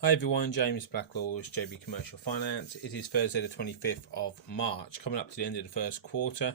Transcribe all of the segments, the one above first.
Hi everyone, James Blacklaws, JB Commercial Finance. It is Thursday the 25th of March, coming up to the end of the first quarter.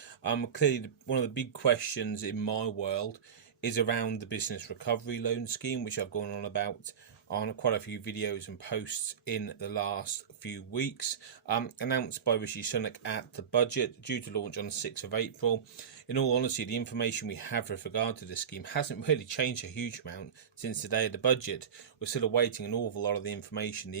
Clearly one of the big questions in my world is around the business recovery loan scheme, which I've gone on about on quite a few videos and posts in the last few weeks. Announced by Rishi Sunak at the budget, due to launch on the 6th of April. In all honesty, the information we have with regard to this scheme hasn't really changed a huge amount since the day of the budget. We're still awaiting an awful lot of the information, the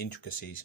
intricacies.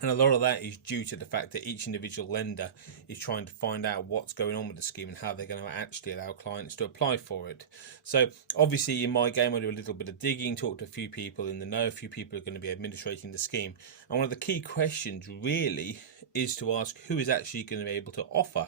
And a lot of that is due to the fact that each individual lender is trying to find out what's going on with the scheme and how they're going to actually allow clients to apply for it. So obviously in my game I do a little bit of digging, talk to a few people in the know, a few people are going to be administrating the scheme. And one of the key questions really is to ask who is actually going to be able to offer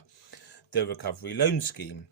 the recovery loan scheme.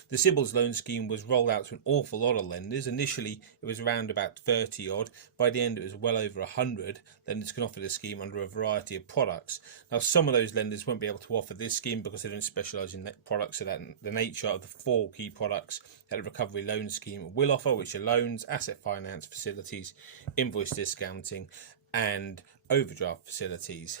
The CBILS loan scheme was rolled out to an awful lot of lenders. Initially, it was around about 30 odd. By the end, it was well over 100 lenders can offer this scheme under a variety of products. Now, some of those lenders won't be able to offer this scheme because they don't specialise in products of the nature of the four key products that a recovery loan scheme will offer, which are loans, asset finance facilities, invoice discounting, and overdraft facilities.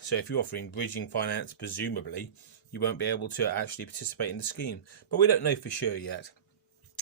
So if you're offering bridging finance, presumably you won't be able to actually participate in the scheme, but we don't know for sure yet.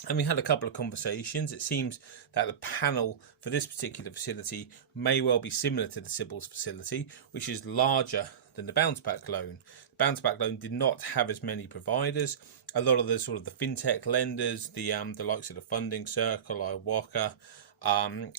And we had a couple of conversations. It seems that the panel for this particular facility may well be similar to the CBILS facility, which is larger than the bounce back loan. The bounce back loan did not have as many providers. A lot of the sort of the fintech lenders, the likes of the Funding Circle, iWalker,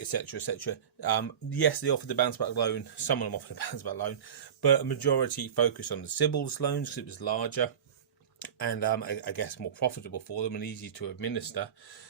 etc., etc. Yes, they offered the bounce back loan. Some of them offered the bounce back loan, but a majority focused on the CBILS loans because it was larger and I guess more profitable for them and easy to administer.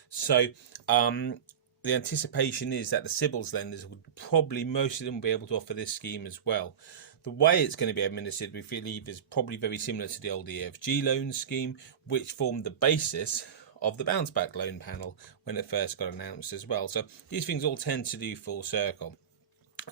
So the anticipation is that the CBILS lenders would probably, most of them, be able to offer this scheme as well. The way it's going to be administered, we believe, is probably very similar to the old EFG loan scheme, which formed the basis of the bounce back loan panel when it first got announced as well. So these things all tend to do full circle.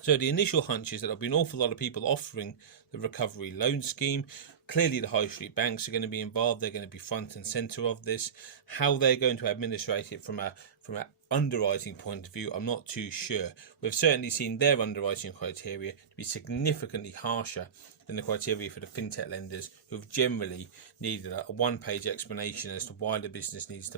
So the initial hunch is that there'll be an awful lot of people offering the recovery loan scheme. Clearly the high street banks are going to be involved. They're going to be front and centre of this. How they're going to administrate it from an underwriting point of view, I'm not too sure. We've certainly seen their underwriting criteria to be significantly harsher than the criteria for the fintech lenders, who've generally needed a one-page explanation as to why the business needs the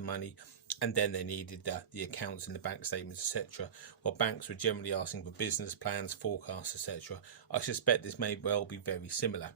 money, and then they needed the accounts and the bank statements, etc. While banks were generally asking for business plans, forecasts, etc. I suspect this may well be very similar.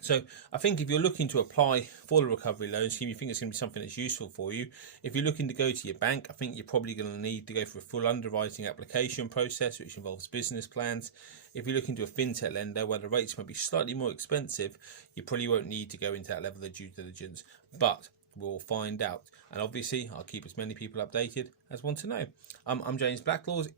So I think if you're looking to apply for the recovery loan scheme, you think it's going to be something that's useful for you. If you're looking to go to your bank, I think you're probably going to need to go through a full underwriting application process, which involves business plans. If you're looking to a fintech lender where the rates might be slightly more expensive, you probably won't need to go into that level of due diligence, but we'll find out. And obviously I'll keep as many people updated as want to know. I'm James Blacklaws.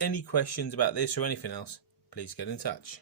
Any questions about this or anything else, please get in touch.